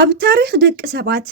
ኣብ ታሪኽ ደቂ ሰባት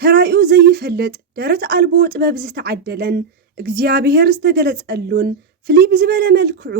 ተራእዩ ዘይፈልጥ ደረት ኣልቦ ጥበብ ዝተዓደለን እግዚኣብሔር ዝተገለጸሉን ፍልይ ብዝበለ መልክዑ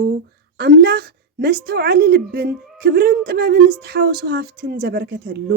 ኣምላኽ መስተውዓሊ ልብን ክብርን ጥበብን ዝተሓወሱ ሃፍትን ዘበርከተሉ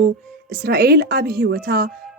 እስራኤል ኣብ ህይወታ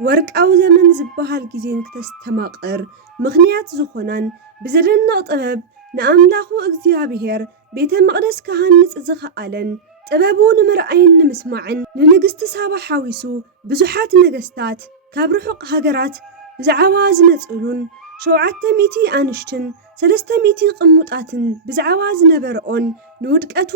ወርቃዊ ዘመን ዝበሃል ጊዜን ክተስተማቕር ምኽንያት ዝኾናን ብዘደንቕ ጥበብ ንኣምላኹ እግዚኣብሔር ቤተ መቕደስ ክሃንጽ ዝኸኣለን ጥበቡ ንምርኣይን ንምስማዕን ንንግስቲ ሳባ ሓዊሱ ብዙሓት ነገስታት ካብ ርሑቕ ሃገራት ብዛዕባ ዝመጽሉን 700 ኣንሽትን 300 ቅሙጣትን ብዛዕባ ዝነበረኦን ንውድቀቱ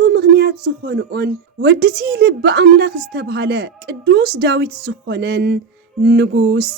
ምኽንያት ዝኾንኦን ወድቲ ልቢ ኣምላኽ ዝተባሃለ ቅዱስ ዳዊት ዝኾነን ንጉስ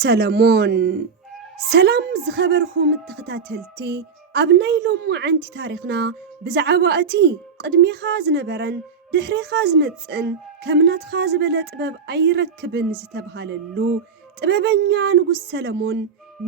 ሰለሞን። ሰላም ዝኸበርኩም ተኸታተልቲ ኣብ ናይ ሎሚ ዓንቲ ታሪኽና ብዛዕባ እቲ ቅድሜኻ ዝነበረን ድሕሪኻ ዝመጽን ከምናትኻ ዝበለ ጥበብ ኣይረክብን ዝተባሃለሉ ጥበበኛ ንጉስ ሰለሞን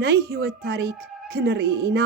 ናይ ህይወት ታሪክ ክንርኢ ኢና።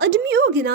ቅድሚኡ ግና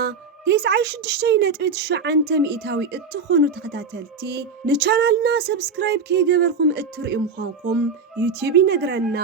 96.9 ሚእታዊ እትኾኑ ተኸታተልቲ ንቻናልና ሰብስክራይብ ከይገበርኩም እትርእዩ ምዃንኩም ዩቲዩብ ይነግረና።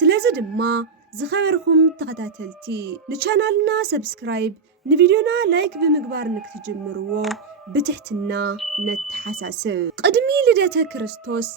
ስለዚ ድማ ዝኸበርኩም ተኸታተልቲ ንቻናልና ሰብስክራይብ ንቪድዮና ላይክ ብምግባር ንክትጅምርዎ ብትሕትና ነተሓሳስብ። ቅድሚ ልደተ ክርስቶስ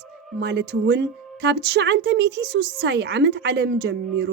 ማለት እውን ካብ 960 ዓመት ዓለም ጀሚሩ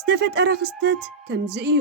ዝተፈጠረ ክስተት ከምዚ እዩ።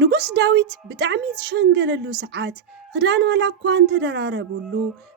ንጉስ ዳዊት ብጣዕሚ ዝሸንገለሉ ሰዓት ክዳን ዋላ እኳ እንተደራረቡሉ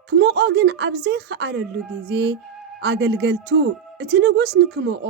ክሞቆ ግን ኣብ ዘይከኣለሉ ጊዜ ኣገልገልቱ እቲ ንጉስ ንክሞቆ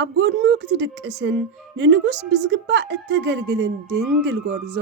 ኣብ ጎድኑ ክትድቅስን ንንጉስ ብዝግባእ እተገልግልን ድንግል ጎርዞ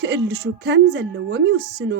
ክእልሹ ከም ዘለዎም ይውስኑ።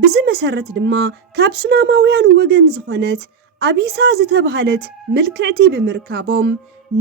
ብዚ መሰረት ድማ ካብ ሱናማውያን ወገን ዝኾነት ኣቢሳ ዝተባሃለት ምልክዕቲ ብምርካቦም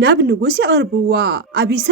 ናብ ንጉስ የቕርብዋ። ኣቢሳ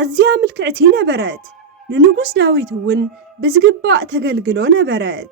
ኣዝያ ምልክዕቲ ነበረት። ንንጉስ ዳዊት እውን ብዝግባእ ተገልግሎ ነበረት።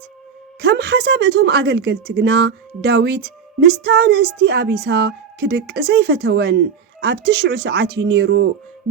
ከም ሓሳብ እቶም ኣገልገልቲ ግና ዳዊት ምስታ ንእስቲ ኣቢሳ ክድቅስ ኣይፈተወን። ኣብቲ ሽዑ ሰዓት እዩ ነይሩ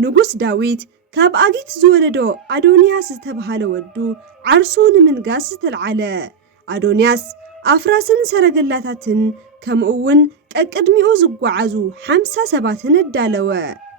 ንጉስ ዳዊት ካብ ኣጊት ዝወለዶ ኣዶንያስ ዝተባሃለ ወዱ ዓርሱ ንምንጋስ ዝተልዓለ። ኣዶንያስ ኣፍራስን ሰረገላታትን ከምኡ እውን ቀቅድሚኡ ዝጓዓዙ 50 ሰባትን እዳለወ።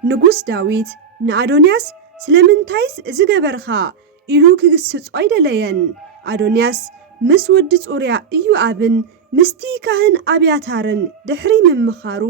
ንጉስ ዳዊት ንኣዶንያስ ስለምንታይስ እዚ ገበርኻ ኢሉ ክግስጾ ኣይደለየን። ኣዶንያስ ምስ ወዲ ጹርያ ኢዮኣብን ምስቲ ካህን ኣብያታርን ድሕሪ ምምኻሩ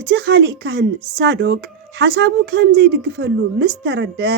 እቲ ኻሊእ ካህን ሳዶቅ ሓሳቡ ከም ዘይድግፈሉ ምስ ተረድአ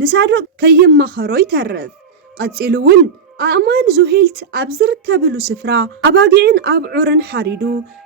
ንሳዶቅ ከየማኸሮ ይተርፍ። ቀጺሉ እውን ኣእማን ዙሂልት ኣብ ዝርከብሉ ስፍራ ኣባጊዕን ኣብዑርን ሓሪዱ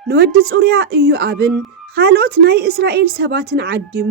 ንወዲ ጹርያ ኢዮኣብን ካልኦት ናይ እስራኤል ሰባትን ዓዲሙ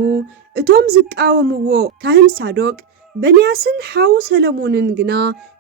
እቶም ዝቃወምዎ ካህን ሳዶቅ በንያስን ሓዉ ሰለሞንን ግና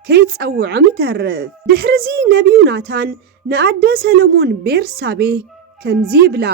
ከይጸውዖም ይተርፍ። ድሕሪዚ ነቢዩ ናታን ንኣደ ሰለሞን ቤርሳቤህ ከምዚ ይብላ፣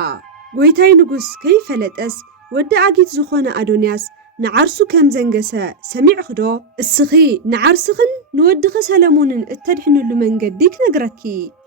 ጎይታይ ንጉስ ከይፈለጠስ ወዲ ኣጊት ዝኾነ ኣዶንያስ ንዓርሱ ከም ዘንገሰ ሰሚዕኽዶ? እስኺ ንዓርስኽን ንወድኺ ሰለሞንን እተድሕንሉ መንገዲ ክነግረኪ።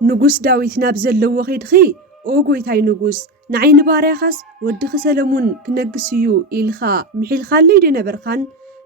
ንጉስ ዳዊት ናብ ዘለዎ ኸይድኺ ኦ ጎይታይ ንጉስ ንዓይኒ ባርያኻስ ወድኺ ሰለሞን ክነግስ እዩ ኢልኻ ምሒልኻለይ ዶ ነበርካን?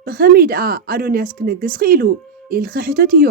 ብኸመይ ደኣ ኣዶንያስ ክነግስ ኽኢሉ ኢልኻ ሕተትዮ።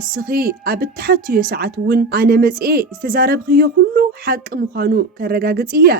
እስኺ ኣብ እትሓትዮ ሰዓት እውን ኣነ መጽኤ ዝተዛረብኽዮ ኩሉ ሓቂ ምዃኑ ከረጋግጽ እየ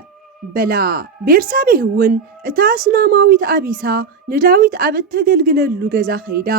በላ። ቤርሳቤህ እውን እታ ሱናማዊት ኣቢሳ ንዳዊት ኣብ እተገልግለሉ ገዛ ኸይዳ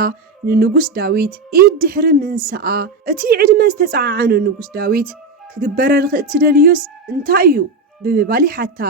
ንንጉስ ዳዊት ኢድ ድሕሪ ምንስኣ እቲ ዕድመ ዝተፀዓዓኖ ንጉስ ዳዊት ክግበረልኽ እትደልዮስ እንታይ እዩ ብምባል ይሓታ።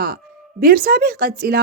ቤርሳቤህ ቀጺላ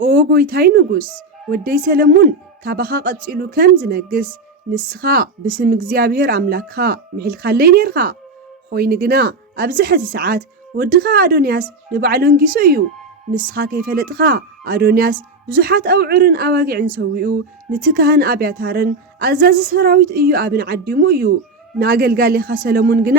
ኦ ጎይታይ ንጉስ ወደይ ሰለሞን ካባኻ ቀጺሉ ከም ዝነግስ ንስኻ ብስም እግዚኣብሔር ኣምላክኻ ምሒልካለይ ነርኻ። ኾይኑ ግና ኣብዚ ሕዚ ሰዓት ወድኻ ኣዶንያስ ንባዕሎንጊሱ እዩ። ንስኻ ከይፈለጥኻ ኣዶንያስ ብዙሓት ኣውዑርን ኣባጊዕን ሰዊኡ ነቲ ካህን ኣብያታርን ኣዛዚ ሰራዊት ኢዮኣብን ዓዲሙ እዩ። ንኣገልጋሊኻ ሰለሞን ግና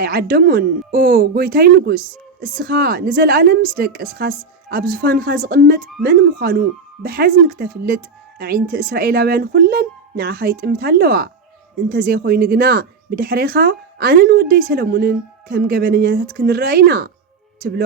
ኣይዓደሞን። ኦ ጎይታይ ንጉስ እስኻ ንዘለኣለም ምስ ደቀስኻስ ኣብ ዙፋንኻ ዝቕመጥ መን ምዃኑ ብሓዝኒ ክተፍልጥ ኣዒንቲ እስራኤላውያን ኩለን ንዓኻ ይጥምታ ኣለዋ። እንተዘይኾይኑ ግና ብድሕሪኻ ኣነን ወደይ ሰለሞንን ከም ገበነኛታት ክንርአ ኢና ትብሎ።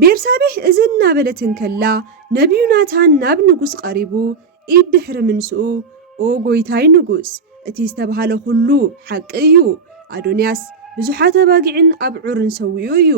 ቤርሳቤህ እዚ እናበለትን ከላ ነቢዩ ናታን ናብ ንጉስ ቀሪቡ ኢድ ድሕሪ ምንስኡ ኦ ጎይታይ ንጉስ እቲ ዝተባሃለ ኩሉ ሓቂ እዩ። ኣዶንያስ ብዙሓት ኣባጊዕን ኣብዑርን ሰዊኡ እዩ።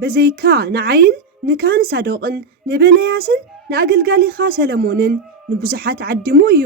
በዘይካ ንዓይን ንካህን ሳዶቅን ንበናያስን ንኣገልጋሊኻ ሰለሞንን ንብዙሓት ዓዲሙ እዩ።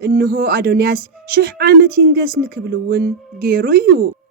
እንሆ ኣዶንያስ 1000 ዓመት ይንገስ ንክብልውን ገይሩ እዩ።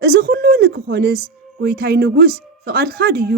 እዚ ኩሉ ንክኾንስ ጎይታይ ንጉስ ፍቓድኻ ድዩ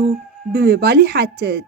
ብምባል ይሓትት።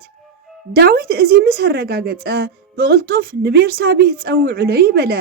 ዳዊት እዚ ምስ ረጋገፀ ብቕልጡፍ ንቤርሳቤህ ፀውዑሎ ይበለ።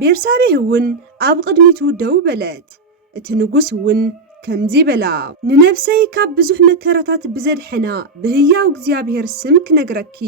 ቤርሳቤህ እውን ኣብ ቅድሚቱ ደው በለት። እቲ ንጉስ እውን ከምዚ በላ፣ ንነፍሰይ ካብ ብዙሕ መከራታት ብዘድሐና ብህያው እግዚኣብሔር ስም ክነግረኪ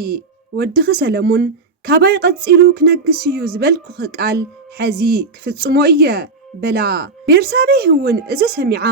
ወድኺ ሰለሞን ካባይ ቀፂሉ ክነግስ እዩ ዝበልኩኺ ቃል ሕዚ ክፍጽሞ እየ በላ። ቤርሳቤህ እውን እዚ ሰሚዓ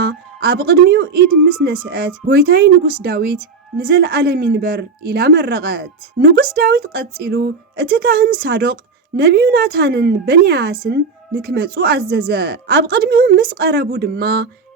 ኣብ ቅድሚኡ ኢድ ምስ ነስአት ጎይታይ ንጉስ ዳዊት ንዘለዓለም ይንበር ኢላ መረቐት። ንጉስ ዳዊት ቀፂሉ እቲ ካህን ሳዶቅ ነቢዩ ናታንን በንያስን ንክመፁ ኣዘዘ። ኣብ ቅድሚኡ ምስ ቀረቡ ድማ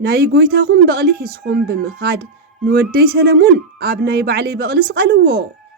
ናይ ጎይታኹም በቕሊ ሒዝኩም ብምኻድ ንወደይ ሰለሞን ኣብ ናይ ባዕለይ በቕሊ ስቐልዎ።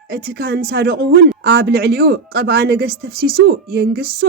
እቲ ካህን ሳዶቅ እውን ኣብ ልዕሊኡ ቅብኣ ነገስት ተፍሲሱ የንግሶ።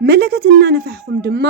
መለከት እናነፋሕኩም ድማ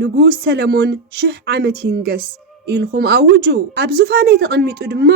ንጉስ ሰለሞን 1000 ዓመት ይንገስ ኢልኩም ኣውጁ። ኣብ ዙፋነይ ተቐሚጡ ድማ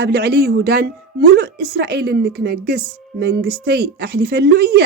ኣብ ልዕሊ ይሁዳን ሙሉእ እስራኤልን ንክነግስ መንግስተይ ኣሕሊፈሉ እየ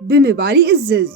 ብምባል ይእዝዝ።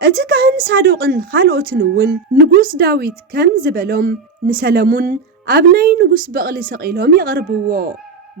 እቲ ካህን ሳዶቅን ካልኦትን እውን ንጉስ ዳዊት ከም ዝበሎም ንሰለሞን ኣብ ናይ ንጉስ በቕሊ ሰቒሎም የቕርብዎ።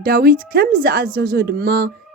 ዳዊት ከም ዝኣዘዞ ድማ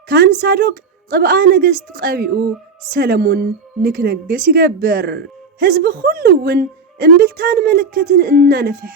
ካህን ሳዶቅ ቅብኣ ነገስት ቀቢኡ ሰለሞን ንክነግስ ይገብር። ህዝቢ ኩሉ እውን እምብልታን መለከትን እናነፍሐ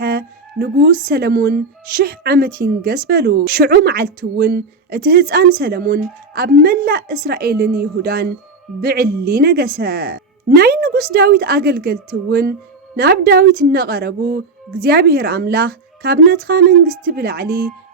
ንጉስ ሰለሞን 1000 ዓመት ይንገስ በሉ። ሽዑ መዓልቲ እውን እቲ ህፃን ሰለሞን ኣብ መላእ እስራኤልን ይሁዳን ብዕሊ ነገሰ። ናይ ንጉስ ዳዊት ኣገልገልቲ እውን ናብ ዳዊት እናቐረቡ እግዚኣብሔር ኣምላኽ ካብ ናትኻ መንግስቲ ብላዕሊ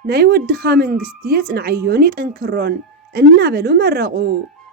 ናይ ወድኻ መንግስቲ የጽንዓዮን የጠንክሮን እናበሉ መረቑ።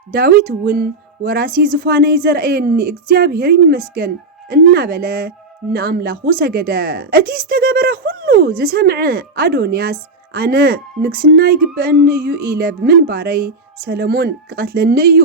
ዳዊት እውን ወራሲ ዝፋነይ ዘርአየኒ እግዚአብሔር ይመስገን እናበለ ንኣምላኹ ሰገደ። እቲ ዝተገበረ ሁሉ ዝሰምዐ ኣዶንያስ ኣነ ንግስና ይግብአኒ እዩ ኢለ ብምንባረይ ሰለሞን ክቐትለኒ እዩ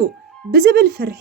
ብዝብል ፍርሒ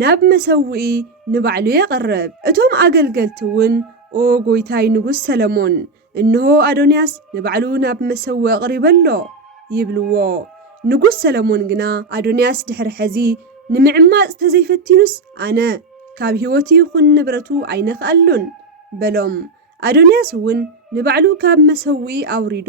ናብ መሰውኢ ንባዕሉ የቐርብ። እቶም ኣገልገልቲ እውን ኦ ጎይታይ ንጉስ ሰለሞን እንሆ ኣዶንያስ ንባዕሉ ናብ መሰውኢ ኣቕሪበሎ ይብልዎ። ንጉስ ሰለሞን ግና ኣዶንያስ ድሕሪ ሕዚ ንምዕማፅ ተዘይፈቲኑስ ኣነ ካብ ህይወቱ ይኹን ንብረቱ ኣይነኽኣሉን በሎም። ኣዶንያስ እውን ንባዕሉ ካብ መሰውኢ ኣውሪዱ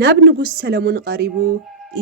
ናብ ንጉስ ሰለሞን ቀሪቡ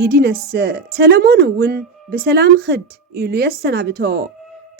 ኢድ ይነስእ። ሰለሞን እውን ብሰላም ኽድ ኢሉ የሰናብቶ።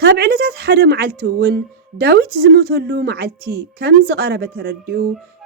ካብ ዕለታት ሓደ መዓልቲ እውን ዳዊት ዝሞተሉ መዓልቲ ከም ዝቐረበ ተረዲኡ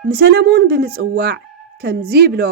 ንሰለሞን ብምጽዋዕ ከምዚ ይብሎ፣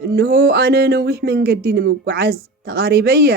እንሆ ኣነ ነዊሕ መንገዲ ንምጓዓዝ ተቓሪበ እየ።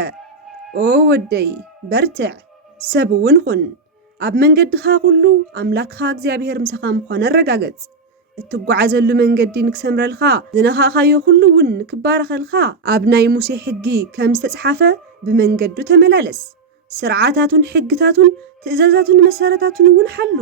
ኦ ወደይ በርትዕ ሰብ እውን ኩን። ኣብ መንገድኻ ኩሉ ኣምላክኻ እግዚኣብሔር ምሳኻ ምዃነ ረጋገጽ። እትጓዓዘሉ መንገዲ ንክሰምረልኻ ዝነኻኻዮ ኩሉ እውን ንክባረኸልካ ኣብ ናይ ሙሴ ሕጊ ከም ዝተጽሓፈ ብመንገዱ ተመላለስ። ስርዓታቱን ሕግታቱን ትእዛዛቱን መሰረታቱን እውን ሓሉ።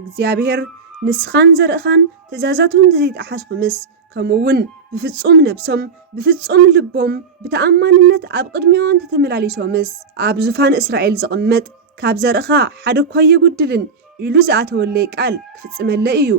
እግዚአብሔር ንስኻን ዘርእኻን ትእዛዛቱን ዘይጣሓስኩምስ ከምኡውን ብፍጹም ነብሶም ብፍጹም ልቦም ብተኣማንነት ኣብ ቅድሚኦም ተተመላሊሶምስ ኣብ ዙፋን እስራኤል ዝቕመጥ ካብ ዘርእኻ ሓደ እኳ የጉድልን ኢሉ ዝኣተወለይ ቃል ክፍጽመለ እዩ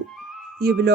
ይብሎ።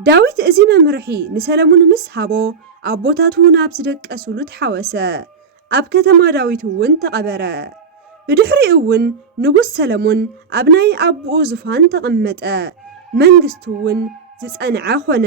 ዳዊት እዚ መምርሒ ንሰለሞን ምስ ሃቦ ኣቦታቱ ናብ ዝደቀሱሉ ተሓወሰ። ኣብ ከተማ ዳዊት እውን ተቐበረ። ብድሕሪኡ እውን ንጉስ ሰለሞን ኣብ ናይ ኣቦኡ ዙፋን ተቐመጠ። መንግስቱ እውን ዝጸንዐ ኾነ።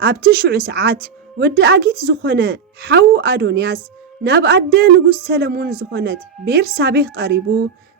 ኣብቲ ሽዑ ሰዓት ወዲ ኣጊት ዝኾነ ሓዉ ኣዶንያስ ናብ ኣደ ንጉስ ሰለሞን ዝኾነት ቤርሳቤህ ቀሪቡ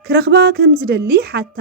ክረኽባ ከም ዝደሊ ሓታ።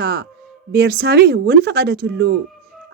ቤርሳቤህ እውን ፈቐደትሉ።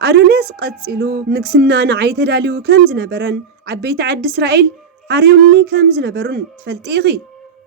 ኣዶንያስ ቀፂሉ ንግስና ንዓይ ተዳልዩ ከም ዝነበረን ዓበይቲ ዓዲ እስራኤል ዓርዮምኒ ከም ዝነበሩን ትፈልጢ ኢኺ።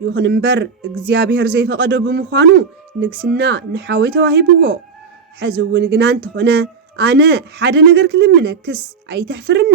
ይኹን እምበር እግዚኣብሔር ዘይፈቐዶ ብምዃኑ ንግስና ንሓወይ ተዋሂብዎ። ሕዚ እውን ግና እንተኾነ ኣነ ሓደ ነገር ክልምነክስ ኣይተሕፍርኒ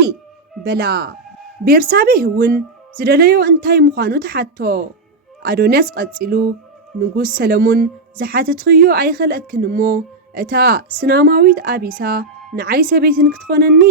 በላ። ቤርሳቤህ እውን ዝደለዮ እንታይ ምዃኑ ተሓቶ። ኣዶንያስ ቀፂሉ ንጉስ ሰለሞን ዝሓተትኽዮ ኣይኸለእክን እሞ እታ ስናማዊት ኣቢሳ ንዓይ ሰበይትን ክትኾነኒ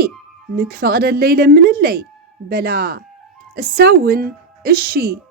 ንክፈቕደለይ ለምንለይ በላ። እሳ እውን እሺ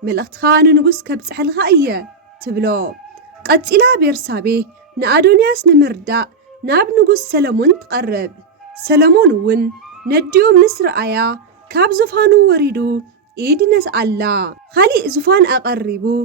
መልእኽትኻ ንንጉስ ከብፅሐልኻ እየ ትብሎ። ቀፂላ ቤርሳቤህ ንኣዶንያስ ንምርዳእ ናብ ንጉስ ሰለሞን ትቐርብ። ሰለሞን እውን ነዲኡ ምስ ረኣያ ካብ ዙፋኑ ወሪዱ ኢድነስ አላ خالي زفان أقربو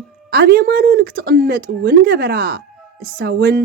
أبي مانو نكتقمت ونجبرا الساون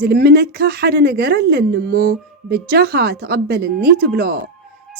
زلمنك حدا نجرا لنمو بجاخا تقبلني تبلو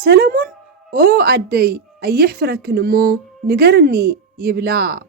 سلامون أو أدي أيحفرك نمو نجرني يبلا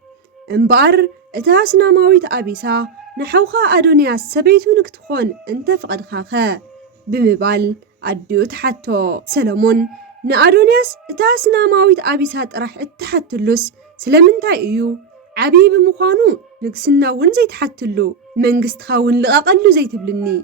انبار اتاسنا ماويت أبيسا نحوخا أدونياس سبيتو نكتخون انت فقد خاخا بمبال أديو تحتو سلامون نأدونياس اتاسنا ماويت أبيسات راح اتحتلوس سلامنتاي ايو عبيب مخانو نقسنا ون زي تحتلو منقست خاون لغاقلو زي تبلني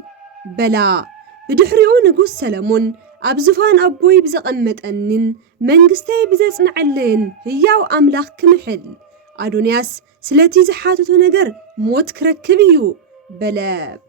بلا بدحريو نقوس سلامون أبزفان أبوي بزقمت أنين منقستي بزاسن علين هياو أملاخ كمحل أدونياس سلاتي زحاتو نجر موت كركبيو بلا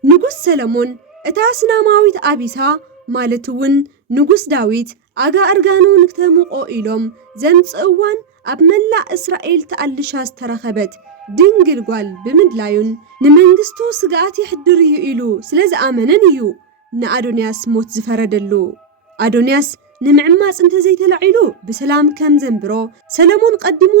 نقوس سلامون اتاسنا ماويت أبيسا مالتون نقوس داويت أجا أرجانو نكتمو قائلهم زمت أوان أب ملا إسرائيل تألشاس ترخبت دنجل قال بمدلايون نمنجستو سقات يحدر يقيلو سلاز آمننيو نأدونياس موت زفردلو أدونياس نمعماس انت زي تلعيلو بسلام كم زنبرو سلامون قدمو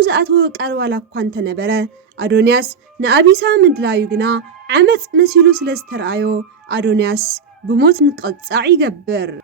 زأتو قالوالا كوانت نبرا أدونياس نأبيسا مدلايو جنا عمت مسيلو سلاز ترعيو أدونياس بموت نقطع يقبر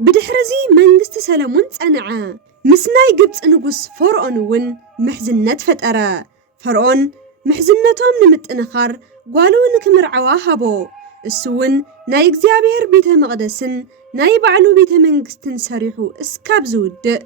بدحرزي منجست سلامون تنعا مسناي قبط نقص فرعون ون محزنات فترة فرعون محزنتهم نمتنخر قالوا نكمر عواهبو السون ناي اكزيابير بيت مقدسن ناي بعلو بيت منجستن سريحو اسكاب زود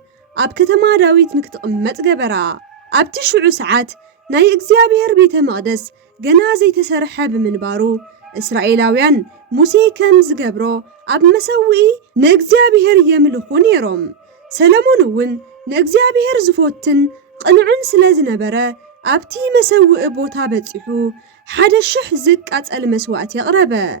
اب كتما داويت نكتقمت قبرا اب تشعو ساعات ناي اكزيابير بيت مقدس جنازي تسرحة بمنبارو إسرائيلاويان موسى كم زقبرو اب مسوي ناكزيابير يملخو نيروم سلامون ون ناكزيابير زفوتن قنعن سلازنبرا أبتي مسوء بوتا بتسحو حدا الشح زك أتقل مسوات يقربا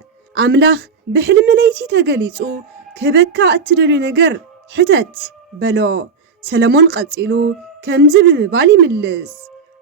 أملاخ بحلم ليتي تقليتو كبكا أتدلو نقر حتت بلو سلامون قتلو كمزب مبالي ملز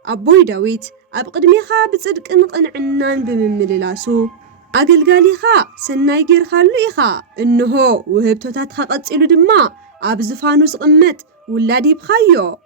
أبوي داويت أبقدميخا بتصدق انقنعنان بممللاسو أقلقاليخا سناي غير خالو إيخا إنهو وهبتوتاتخا قتلو دما أبزفانو سقمت ولادي بخايو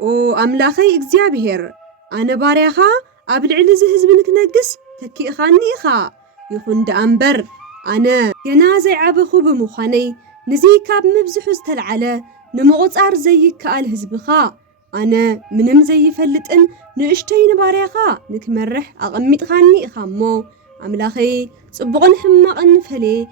او أملاخي إكزيابير أنا باريخا أبلعلي زهزبنك نقس تكي إخاني إخا يخون دا أمبر أنا ينازي عبخو بمخاني نزي كاب مبزحوز تلعلا نمغطار زي كال هزبخا أنا منم زي فلتن نشتين باريخا نكمرح أغميت خاني إخامو أملاخي صبغن حماقن فلي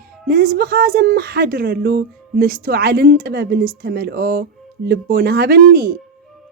نهزبخا زم حدرلو مستوعلن تباب نستملقو لبونا هبني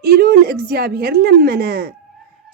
إلون إكزيابير لمنا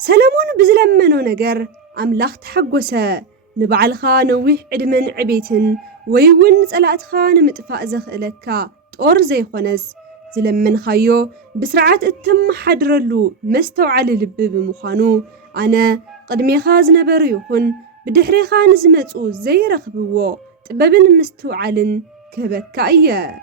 سلامون بزلمنو نجر أملاخ تحقوسا نبعلخا نويح عدمن عبيتن ويون سألاتخا نمتفاء زخلكا طور زي خونس زلمن خايو بسرعات التم حدرلو مستوعل لب بمخانو أنا قدميخا زنبر يخون بدحريخا نزمتو زي رخبوو تبابن مستوعلن كبكايا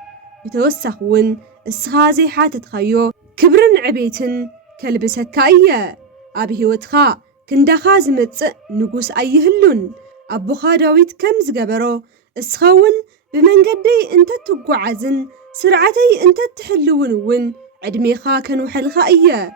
بتوسخون السخازي حاتت خايو كبرن عبيتن كلبسكايا أبي هوتخا كندخا زمتص نقوس أيهلون أبوخا داويت كم زقبرو اسخاون بمنقدي انت تقعزن سرعتي انت تحلون ون عدميخا كانو حلخا أيا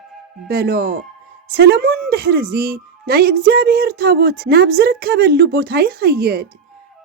بلو سلامون دحرزي ناي اكزيابير تابوت نابزر كبلو بوتاي خيد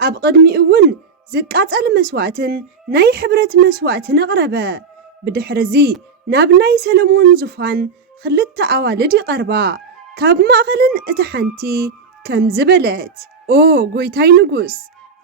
أب قدمي ون زكات المسواتن ناي حبرت مسواتن أغربا بدحرزي نابناي سلامون زفان خلت أوالدي قربا كاب مأخلن اتحنتي كم زبلت او قويتاي نقوس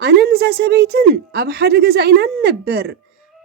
أنا نزا سبيتن أب حد قزاينا نبر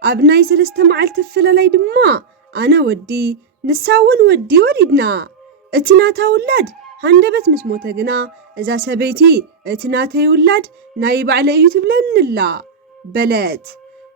أبناي سلسة معلت الفلالاي دما أنا ودي نساون ودي وليدنا اتناتا ولاد هندبت مسموتا قنا إذا سبيتي اتناتا ولاد نايب على يوتبلن الله بلد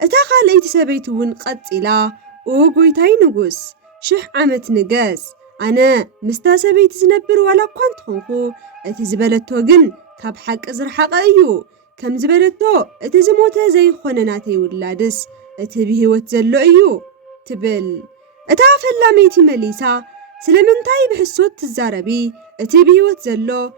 اتاخال ايت سبيتون قطيلا او قويتاي نقوس شح عمت نقاس أنا مستاسبيت زنبر ولا كنت خنخو اتزبلتو جن كاب حق ازر حق ايو كم زبلتو اتزموتا زي خونناتي ولادس اتبيه وتزلو ايو تبل اتعفل لاميتي مليسا سلمنتاي بحسوت تزاربي اتبيه وتزلو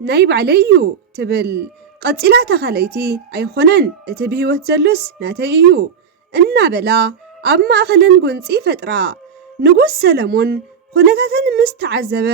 نايب عليو تبل قد إلا تخليتي أي خنن اتبيه وتزلوس ناتي ايو إنا بلا أما أخلن قنصي فترة ንጉስ ሰለሞን ኩነታትን ምስ ተዓዘበ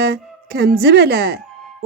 ከም ዝበለ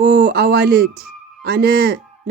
ኦ ኣዋልድ ኣነ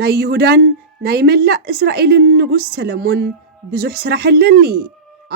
ናይ ይሁዳን ናይ መላእ እስራኤልን ንጉስ ሰለሞን ብዙሕ ስራሕ ኣለኒ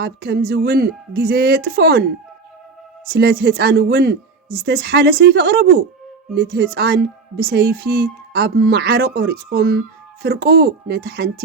ኣብ ከምዝውን ግዜ ጥፍኦን ስለት ህፃን እውን ዝተስሓለ ሰይፍ ኣቕርቡ ነቲ ህፃን ብሰይፊ ኣብ ማዓረ ቆሪፅኩም ፍርቁ ነቲ ሓንቲ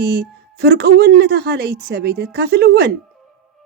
ፍርቁ እውን ነታ ካልአይቲ ሰበይቲ ካፍልወን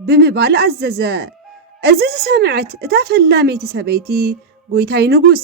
ብምባል ኣዘዘ። እዚ ዝሰምዐት እታ ፈላመይቲ ሰበይቲ ጎይታይ ንጉስ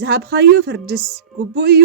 ዝሃብኻዮ ፍርድስ ግቡእ እዩ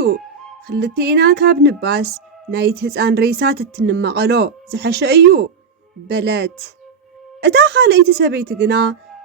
ክልቴና ካብ ንባስ ናይቲ ህፃን ሬሳ ትትንመቐሎ ዝሐሸ እዩ በለት። እታ ካልአይቲ ሰበይቲ ግና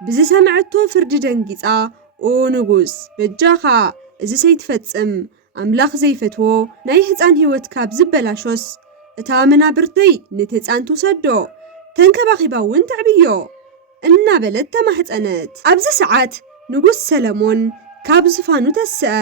ብዝሰምዐቶ ፍርዲ ደንጊፃ ኦ ንጉስ በጃኻ እዚ ሰይትፈጽም ኣምላኽ ዘይፈትዎ ናይ ህፃን ህይወት ካብ ዝበላሾስ እታ መናብርተይ ነቲ ህፃን ትውሰዶ ተንከባኺባ እውን ተዕብዮ እናበለት ተማሕፀነት። ኣብዚ ሰዓት ንጉስ ሰለሞን ካብ ዝፋኑ ተስአ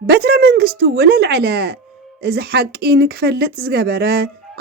በትረ መንግስቱ እውን ኣልዕለ። እዚ ሓቂ ንክፈልጥ ዝገበረ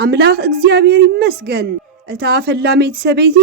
ኣምላኽ እግዚኣብሔር ይመስገን። እታ ፈላመይቲ ሰበይቲ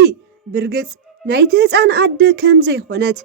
ብርግጽ ናይቲ ህፃን ኣደ ከም ዘይኾነት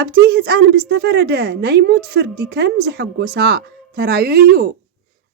ኣብቲ ህፃን ብዝተፈረደ ናይ ሞት ፍርዲ ከም ዝሐጎሳ ተራዩ እዩ።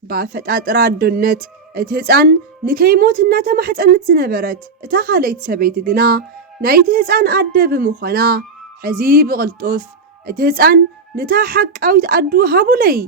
ብኣፈጣጥራ ኣዶነት እቲ ህፃን ንከይሞት እናተማሕፀነት ዝነበረት እታ ካልአይቲ ሰበይቲ ግና ናይቲ ህፃን ኣደ ብምዃና ሕዚ ብቕልጡፍ እቲ ህፃን ነታ ሓቃዊት ኣዱ ሃቡለይ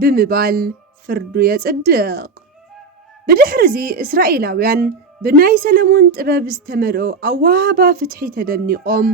ብምባል ፍርዱ የጽድቕ። ብድሕሪዚ እስራኤላውያን ብናይ ሰለሞን ጥበብ ዝተመልኦ ኣዋህባ ፍትሒ ተደኒቖም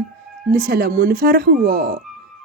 ንሰለሞን ፈርሕዎ።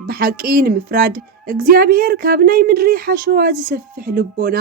ብሓቂ ንምፍራድ እግዚኣብሔር ካብ ናይ ምድሪ ሓሸዋ ዝሰፍሕ ልቦና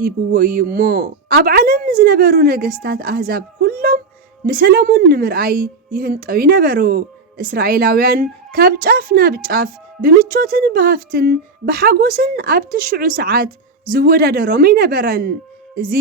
ሂብዎ እዩ እሞ ኣብ ዓለም ዝነበሩ ነገስታት ኣህዛብ ኩሎም ንሰለሞን ንምርኣይ ይህንጠው ነበሩ። እስራኤላውያን ካብ ጫፍ ናብ ጫፍ ብምቾትን ብሃፍትን ብሓጎስን ኣብ ትሽዑ ሰዓት ዝወዳደሮም ኣይነበረን። እዚ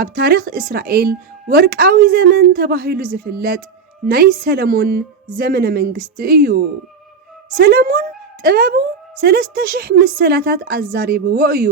ኣብ ታሪኽ እስራኤል ወርቃዊ ዘመን ተባሂሉ ዝፍለጥ ናይ ሰለሞን ዘመነ መንግስቲ እዩ። ሰለሞን ጥበቡ 3000 መሰላታት ኣዛሪብዎ እዩ።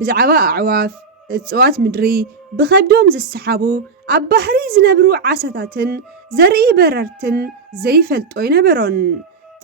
ብዛዕባ ኣዕዋፍ እፅዋት ምድሪ ብኸብዶም ዝሰሓቡ ኣብ ባሕሪ ዝነብሩ ዓሳታትን ዘርኢ በረርትን ዘይፈልጦ ይነበሮን።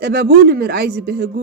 ጥበቡ ንምርኣይ ዝብህጉ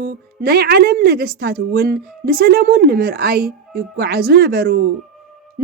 ናይ ዓለም ነገስታት እውን ንሰለሞን ንምርኣይ ይጓዓዙ ነበሩ።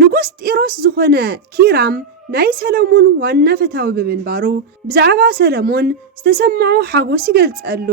ንጉስ ጢሮስ ዝኾነ ኪራም ናይ ሰለሞን ዋና ፈታዊ ብምንባሩ ብዛዕባ ሰለሞን ዝተሰምዖ ሓጎስ ይገልጸሉ።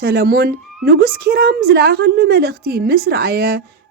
ሰለሞን ንጉስ ኪራም ዝለኣኸሉ መልእኽቲ ምስ ረኣየ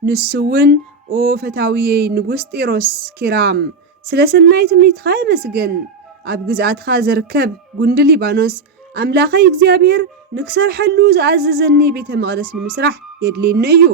ንሱ እውን ኦ ፈታዊየይ ንጉስ ጢሮስ ኪራም ስለ ሰናይ ትምኒትኻ ይመስግን። ኣብ ግዝኣትካ ዝርከብ ጉንዲ ሊባኖስ ኣምላኸይ እግዚኣብሔር ንክሰርሐሉ ዝኣዘዘኒ ቤተ መቕደስ ንምስራሕ የድልየኒ እዩ።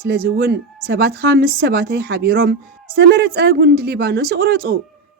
ስለዚ እውን ሰባትካ ምስ ሰባተይ ሓቢሮም ዝተመረፀ ጉንዲ ሊባኖስ ይቑረፁ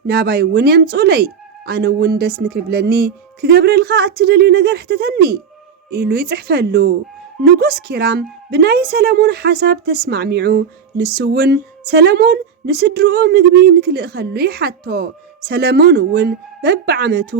ናባይ እውን የምፁለይ ኣነ እውን ደስ ንክብለኒ ክገብረልካ እትደልዩ ነገር ሕተተኒ ኢሉ ይፅሕፈሉ። ንጉስ ኪራም ብናይ ሰለሞን ሓሳብ ተስማዕሚዑ ንሱ እውን ሰለሞን ንስድርኡ ምግቢ ንክልእኸሉ ይሓቶ። ሰለሞን እውን በብዓመቱ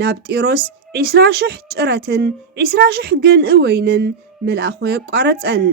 ናብ ጢሮስ 20,000 ጭረትን 20,000 ገንኢ ወይንን መልኣኾ የቋረፀን።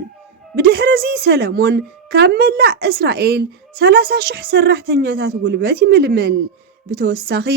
ብድሕሪዚ ሰለሞን ካብ መላእ እስራኤል 30,000 ሰራሕተኛታት ጉልበት ይምልምል። ብተወሳኺ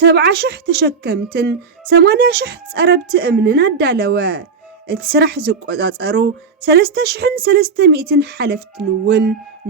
70,000 ተሸከምትን 80,000 ፀረብቲ እምንን ኣዳለወ። እቲ ስራሕ ዝቆፃፀሩ 3,300 ሓለፍትን እውን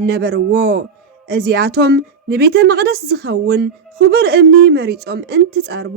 ነበርዎ። እዚኣቶም ንቤተ መቕደስ ዝኸውን ክቡር እምኒ መሪፆም እንትፀርቡ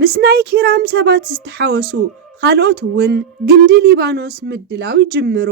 ምስ ናይ ኪራም ሰባት ዝተሓወሱ ካልኦት እውን ግንዲ ሊባኖስ ምድላው ይጅምሩ።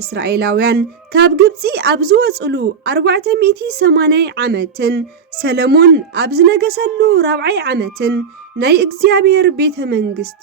እስራኤላውያን ካብ ግብፂ ኣብ ዝወፅሉ 480 ዓመትን ሰለሞን ኣብ ዝነገሰሉ 4ይ ዓመትን ናይ እግዚአብሔር ቤተ መንግስቲ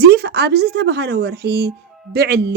ዚፍ ኣብ ዝተባሃለ ወርሒ ብዕሊ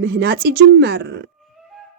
ምህናፅ ይጅመር።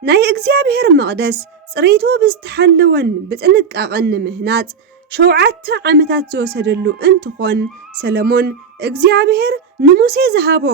ናይ እግዚአብሔር መቕደስ ጽሬቱ ብዝተሓለወን ብጥንቃቐን ምህናፅ 7 ዓመታት ዝወሰደሉ እንትኾን ሰለሞን እግዚአብሔር ንሙሴ ዝሃቦ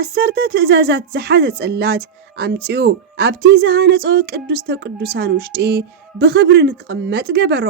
10 ትእዛዛት ዝሓዘ ጽላት ኣምፂኡ ኣብቲ ዝሃነጾ ቅዱስተ ቅዱሳን ውሽጢ ብኽብሪ ንክቕመጥ ገበሮ።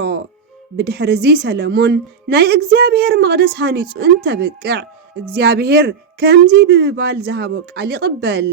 ብድሕሪዚ ሰለሞን ናይ እግዚአብሔር መቕደስ ሃኒጹ እንተብቅዕ እግዚአብሔር ከምዚ ብምባል ዝሃቦ ቃል ይቕበል።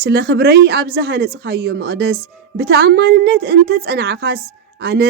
ስለ ክብረይ ኣብ ዝሃነጽኻዮ መቕደስ ብተኣማንነት እንተጸናዕኻስ ኣነ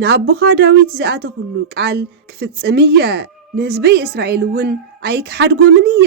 ንኣቦኻ ዳዊት ዝኣተኹሉ ቃል ክፍጽም እየ። ንህዝበይ እስራኤል እውን ኣይክሓድጎምን እየ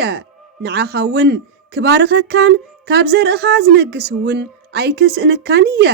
ንዓኻ እውን ክባርኸካን ካብ ዘርእኻ ዝነግስ እውን ኣይከስእነካን እየ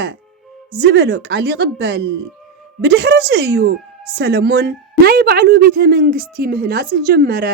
ዝበሎ ቃል ይቕበል። ብድሕሪ እዩ ሰሎሞን ናይ ባዕሉ ቤተ መንግስቲ ምህናፅ ጀመረ።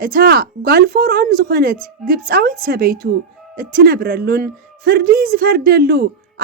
እታ ጓል ፈርዖን ዝኾነት ግብፃዊት ሰበይቱ እትነብረሉን ፍርዲ ዝፈርደሉ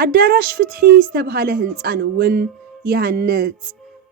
ኣዳራሽ ፍትሒ ዝተባሃለ ህንፃን እውን ይሃንፅ።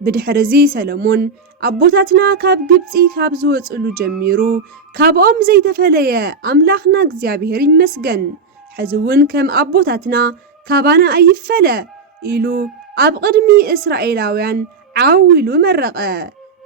ብድሕሪ ሰሎሞን ኣቦታትና ካብ ግብፂ ካብ ዝወፅሉ ጀሚሩ ካብኦም ዘይተፈለየ ኣምላኽና እግዚኣብሔር ይመስገን፣ ሕዚ እውን ከም ኣቦታትና ካባና ኣይፈለ ኢሉ ኣብ ቅድሚ እስራኤላውያን ዓዊሉ መረቐ።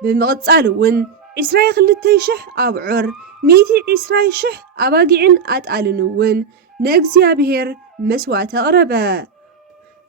ብምቕፃል እውን 22,000 ኣብዑር 120,000 ኣባጊዕን ኣጣልን እውን ንእግዚኣብሔር መስዋዕቲ ኣቕረበ።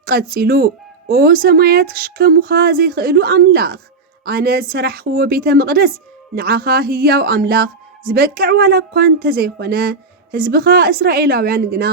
ቀፂሉ ኦ ሰማያት ክሽከሙኻ ዘይኽእሉ ኣምላኽ ኣነ ዝሰራሕኽዎ ቤተ መቕደስ ንዓኻ ህያው ኣምላኽ ዝበቅዕ ዋላ እኳ እንተዘይኾነ ህዝብኻ እስራኤላውያን ግና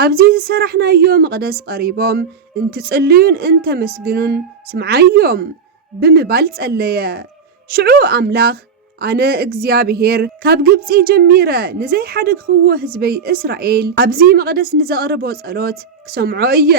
ኣብዚ ዝሰራሕናዮ መቕደስ ቀሪቦም እንትጽልዩን እንተመስግኑን ስምዓዮም ብምባል ጸለየ። ሽዑ ኣምላኽ ኣነ እግዚኣብሔር ካብ ግብፂ ጀሚረ ንዘይሓደግኽዎ ህዝበይ እስራኤል ኣብዚ መቕደስ ንዘቕርቦ ጸሎት ክሰምዖ እየ።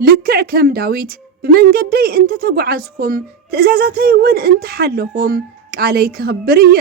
ልክዕ ከም ዳዊት ብመንገደይ እንተተጓዓዝኹም ትእዛዛተይ እውን እንተሓለኹም ቃለይ ክኽብር እየ።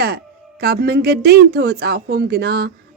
ካብ መንገደይ እንተወፃእኹም ግና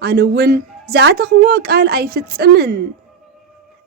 ኣነ እውን ዝኣተኽዎ ቃል ኣይፍጽምን።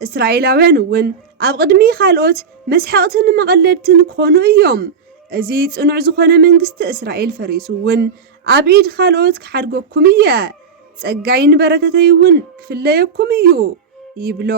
እስራኤላውያን እውን ኣብ ቅድሚ ካልኦት መስሐቕትን መቐለድትን ክኾኑ እዮም። እዚ ጽኑዕ ዝኾነ መንግስቲ እስራኤል ፈሪሱ እውን ኣብ ኢድ ካልኦት ክሓድገኩም እየ፣ ጸጋይን በረከተይ እውን ክፍለየኩም እዩ ይብሎ።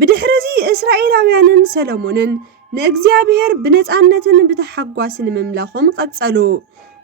ብድሕሪ እስራኤላውያንን ሰሎሞንን ንእግዚኣብሔር ብነፃነትን ብተሓጓስን ምምላኾም ቀጸሉ።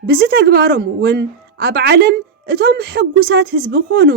ብዝተግባሮም እውን ኣብ ዓለም እቶም ሕጉሳት ህዝቢ ኾኑ።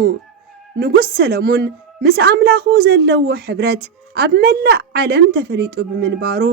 ንጉስ ሰሎሞን ምስ ኣምላኹ ዘለዎ ሕብረት ኣብ መላእ ዓለም ተፈሊጡ ብምንባሩ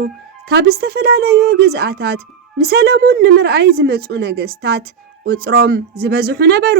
ካብ ዝተፈላለዩ ግዝኣታት ንሰሎሞን ንምርኣይ ዝመፁ ነገስታት ቁፅሮም ዝበዝሑ ነበሩ።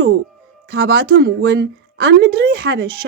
ካብኣቶም እውን ኣብ ምድሪ ሓበሻ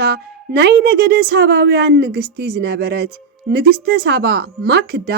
ናይ ነገደ ሳባውያን ንግስቲ ዝነበረት ንግስተ ሳባ ማክዳ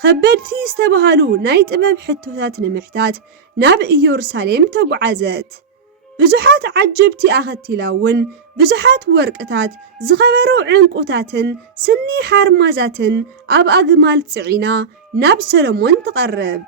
ከበድቲ ዝተባሃሉ ናይ ጥበብ ሕቶታት ንምሕታት ናብ ኢየሩሳሌም ተጓዓዘት። ብዙሓት ዓጀብቲ ኣኸቲላ እውን ብዙሓት ወርቅታት ዝኸበሩ ዕንቁታትን ስኒ ሓርማዛትን ኣብ ኣግማል ጽዒና ናብ ሰሎሞን ትቐርብ።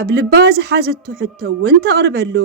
ኣብ ልባ ዝሓዘቶ ሕቶ እውን ተቕርበሉ።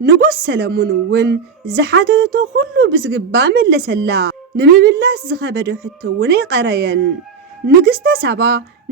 ንጉስ ሰሎሞን እውን ዝሓተቶ ኩሉ ብዝግባእ መለሰላ። ንምምላስ ዝኸበደ ሕቶ እውን ኣይቐረየን። ንግስተ ሳባ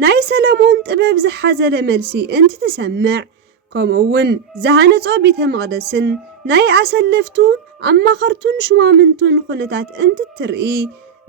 ናይ ሰሎሞን ጥበብ ዝሓዘለ መልሲ እንትትሰምዕ ከምኡ እውን ዝሃነጾ ቤተ መቕደስን ናይ ኣሰለፍቱን ኣማኸርቱን ሽማምንቱን ኩነታት እንትትርኢ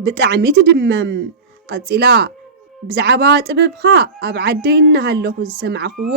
ብጣዕሚ ትድመም። ቀፂላ ብዛዕባ ጥበብኻ ኣብ ዓደይ እናሃለኹ ዝሰማዕኽዎ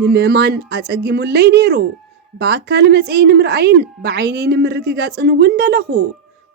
ንምእማን ኣጸጊሙለይ ነይሩ። ብኣካል መጽአይ ንምርኣይን ብዓይነይ ንምርግጋጽን እውን ደለኹ።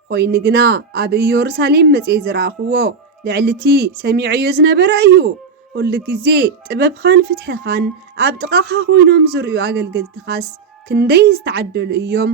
ኮይኑ ግና ኣብ ኢየሩሳሌም መጽአይ ዝረኣኽዎ ልዕልቲ ሰሚዕዮ ዝነበረ እዩ። ኩሉ ግዜ ጥበብኻን ፍትሕኻን ኣብ ጥቓኻ ኮይኖም ዝርእዩ ኣገልገልትኻስ ክንደይ ዝተዓደሉ እዮም።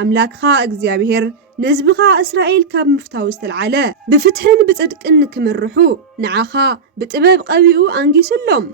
ኣምላክኻ እግዚኣብሔር ንህዝብኻ እስራኤል ካብ ምፍታው ዝተልዓለ ብፍትሕን ብጽድቅን ክምርሑ ንዓኻ ብጥበብ ቀቢኡ ኣንጊሱሎም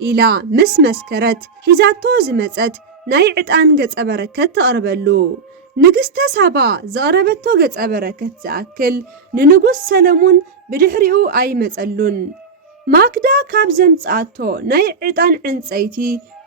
ኢላ ምስ መስከረት ሒዛቶ ዝመጸት ናይ ዕጣን ገጸ በረከት ተቕርበሉ። ንግስተ ሳባ ዘቕረበቶ ገጸ በረከት ዝኣክል ንንጉስ ሰሎሞን ብድሕሪኡ ኣይመጸሉን። ማክዳ ካብ ዘምጽኣቶ ናይ ዕጣን ዕንፀይቲ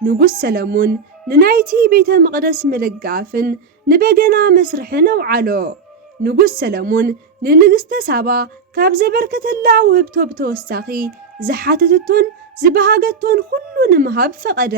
ንጉስ ሰሎሞን ንናይቲ ቤተ መቕደስ መደጋፍን ንበገና መስርሕን ኣውዓሎ። ንጉስ ሰሎሞን ንንግስተ ሳባ ካብ ዘበርከተላ ውህብቶ ብተወሳኺ ዝሓተተቶን ዝበሃገቶን ኩሉ ንምሃብ ፈቐደ።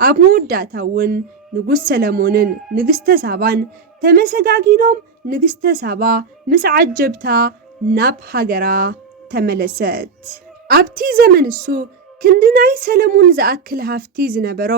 ኣብ መወዳእታ እውን ንጉስ ሰሎሞንን ንግስተ ሳባን ተመሰጋጊኖም ንግስተ ሳባ ምስ ዓጀብታ ናብ ሃገራ ተመለሰት። ኣብቲ ዘመን እሱ ክንዲ ናይ ሰሎሞን ዝኣክል ሃፍቲ ዝነበሮ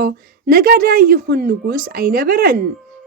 ነጋዳይ ይኹን ንጉስ ኣይነበረን።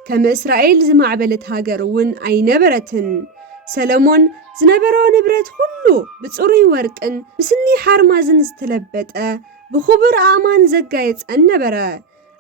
ከም እስራኤል ዝማዕበለት ሃገር እውን ኣይነበረትን። ሰሎሞን ዝነበሮ ንብረት ሁሉ ብጽሩይ ወርቅን ብስኒ ሓርማዝን ዝተለበጠ ብኽቡር ኣእማን ዘጋየጸን ነበረ።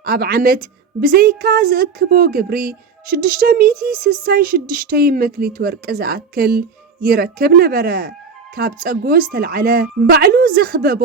ኣብ ዓመት ብዘይካ ዝእክቦ ግብሪ 666 መክሊት ወርቂ ዝኣክል ይረክብ ነበረ። ካብ ጸጉ ዝተልዓለ ባዕሉ ዘኽበቦ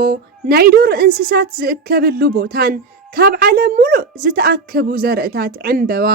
ናይ ዱር እንስሳት ዝእከብሉ ቦታን ካብ ዓለም ሙሉእ ዝተኣከቡ ዘርእታት ዕምበባ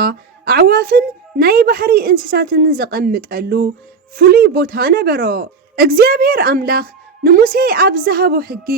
ኣዕዋፍን ናይ ባሕሪ እንስሳትን ዘቐምጠሉ ፍሉይ ቦታ ነበሮ። እግዚአብሔር ኣምላኽ ንሙሴ ኣብ ዝሃቦ ሕጊ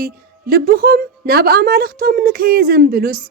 ልብኹም ናብ ኣማልኽቶም ንከየዘንብሉስ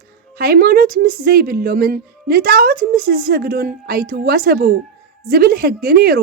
ሃይማኖት ምስ ዘይብሎምን ንጣዖት ምስ ዝሰግዱን ኣይትዋሰቡ ዝብል ሕጊ ነይሩ።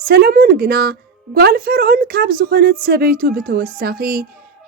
ሰለሞን ግና ጓል ፈርዖን ካብ ዝኾነት ሰበይቱ ብተወሳኺ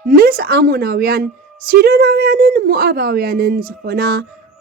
ምስ ኣሞናውያን ሲዶናውያንን ሞዓባውያንን ዝኾና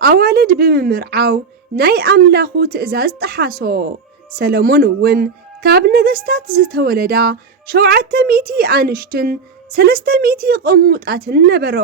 ኣዋልድ ብምምርዓው ናይ ኣምላኹ ትእዛዝ ጠሓሶ። ሰለሞን እውን ካብ ነገስታት ዝተወለዳ 700 ኣንሽትን 300 ቅሙጣትን ነበሮ።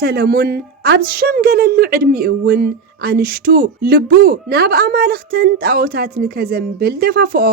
ሰለሞን ኣብ ዝሸምገለሉ ዕድሚ እውን ኣንሽቱ ልቡ ናብ ኣማልኽተን ጣዖታት ንከዘንብል ደፋፍኦ።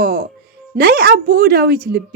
ናይ ኣቦኡ ዳዊት ልቢ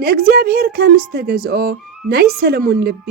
ንእግዚአብሔር ከም ዝተገዝኦ ናይ ሰለሞን ልቢ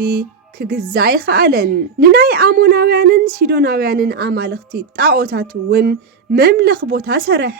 ክግዛእ ይኸኣለን። ንናይ ኣሞናውያንን ሲዶናውያንን ኣማልኽቲ ጣዖታት እውን መምለኽ ቦታ ሰረሐ።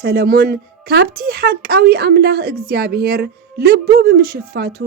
ሰለሞን ካብቲ ሓቃዊ ኣምላኽ እግዚአብሔር ልቡ ብምሽፋቱ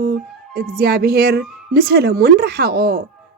እግዚአብሔር ንሰለሞን ረሓቆ፣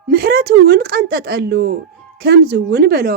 ምሕረት እውን ቀንጠጠሉ። ከምዚ እውን በሎ፣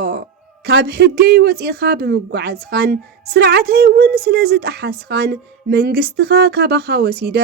ካብ ሕገይ ወፂኻ ብምጓዓዝኻን ስርዓተይ እውን ስለ ዝጠሓስኻን መንግስትኻ ካባኻ ወሲደ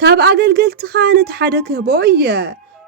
ካብ ኣገልገልትኻ ነቲ ሓደ ክህቦ እየ።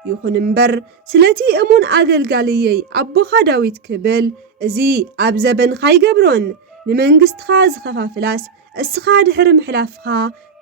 ይኹን እምበር ስለቲ እሙን ኣገልጋልየይ ኣቦኻ ዳዊት ክብል እዚ ኣብ ዘበንኻ ይገብሮን። ንመንግስትኻ ዝኸፋፍላስ እስኻ ድሕሪ ምሕላፍኻ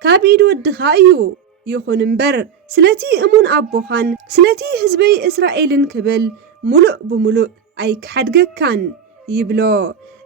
ካብ ኢድ ወድኻ እዩ። ይኹን እምበር ስለቲ እሙን ኣቦኻን ስለቲ ህዝበይ እስራኤልን ክብል ሙሉእ ብሙሉእ ኣይክሓድገካን ይብሎ።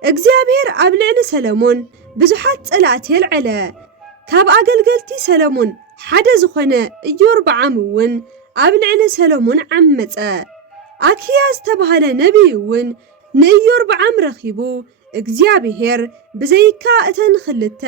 እግዚአብሔር ኣብ ልዕሊ ሰለሞን ብዙሓት ጸላእቲ የልዕለ። ካብ ኣገልገልቲ ሰለሞን ሓደ ዝኾነ ኢዮርብዓም እውን ኣብ ልዕሊ ሰለሞን ዓመፀ። ኣኪያ ዝተባሃለ ነቢይ እውን ንኢዮርብዓም ረኺቡ እግዚአብሔር ብዘይካ እተን ክልተ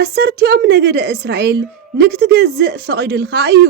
10 ነገደ እስራኤል ንክትገዝእ ፈቒድልካ እዩ።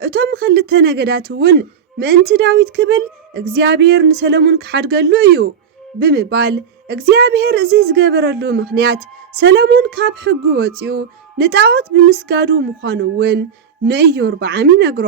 እቶም ክልተ ነገዳት እውን ምእንቲ ዳዊት ክብል እግዚአብሔር ንሰለሞን ክሓድገሉ እዩ ብምባል እግዚአብሔር እዚ ዝገበረሉ ምኽንያት ሰለሞን ካብ ሕጉ ወፂኡ ንጣዖት ብምስጋዱ ምዃኑ እውን ንኢዮርብዓም ይነግሮ።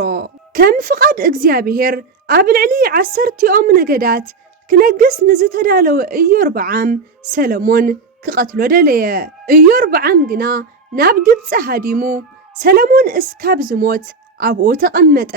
ከም ፍቓድ እግዚአብሔር ኣብ ልዕሊ 10 ነገዳት ክነግስ ንዝተዳለወ ኢዮርብዓም ሰለሞን ክቐትሎ ደለየ። ኢዮርብዓም ግና ናብ ግብፂ ሃዲሙ ሰለሞን እስካብ ዝሞት ኣብኡ ተቐመጠ።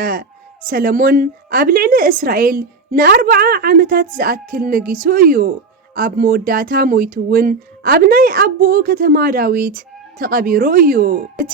ሰለሞን ኣብ ልዕሊ እስራኤል ን40 ዓመታት ዝኣክል ነጊሱ እዩ። ኣብ መወዳእታ ሞይቱ እውን ኣብ ናይ ኣቦኡ ከተማ ዳዊት ተቐቢሩ እዩ። እቲ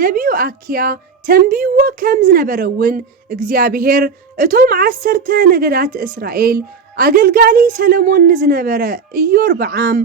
ነቢዩ ኣኪያ ተንቢይዎ ከም ዝነበረ እውን እግዚአብሔር እቶም 10 ነገዳት እስራኤል ኣገልጋሊ ሰለሞን ንዝነበረ ኢዮርብዓም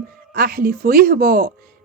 ኣሕሊፉ ይህቦ።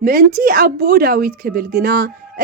ምእንቲ ኣቦኡ ዳዊት ክብል ግና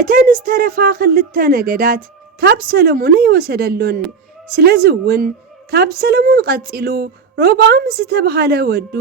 እተን ዝተረፋ 2 ነገዳት ካብ ሰለሞን ይወሰደሉን። ስለዚ እውን ካብ ሰለሞን ቀፂሉ ሮብዓም ዝተባሃለ ወዱ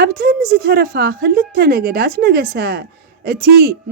ኣብተን ዝተረፋ 2 ነገዳት ነገሰ። እቲ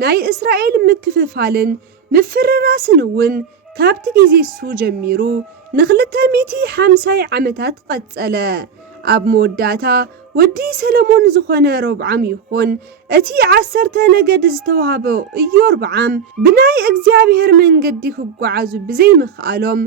ናይ እስራኤል ምክፍፋልን ምፍርራስን እውን ካብቲ ግዜ እሱ ጀሚሩ ን250 ዓመታት ቀጸለ። ኣብ መወዳእታ ወዲ ሰለሞን ዝኾነ ሮብዓም ይኹን እቲ 10 ነገድ ዝተዋህቦ ኢዮርብዓም ብናይ እግዚአብሔር መንገዲ ክጓዓዙ ብዘይምኽኣሎም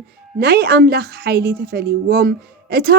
ናይ ኣምላኽ ሓይሊ ተፈልይዎም እታ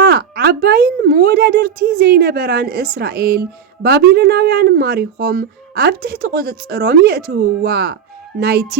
ዓባይን መወዳደርቲ ዘይነበራን እስራኤል ባቢሎናውያን ማሪኾም ኣብ ትሕቲ ቁፅጽሮም የእትውዋ። ናይቲ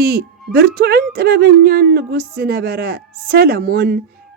ብርቱዕን ጥበበኛን ንጉስ ዝነበረ ሰለሞን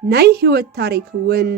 ናይ ህይወት ታሪክ እውን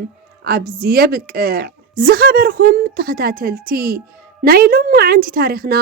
ኣብዚ የብቅዕ። ዝኸበርኩም ተኸታተልቲ ናይ ሎማዓንቲ ታሪኽና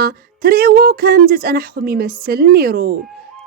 ትርእይዎ ከም ዝጸናሕኩም ይመስል ነይሩ።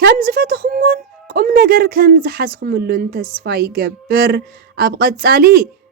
ከም ዝፈተኹምዎን ቁም ነገር ከም ዝሓዝኩምሉን ተስፋ ይገብር። ኣብ ቀጻሊ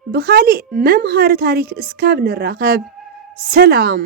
ብኻሊእ መምሃሪ ታሪክ እስካብ ንራኸብ ሰላም።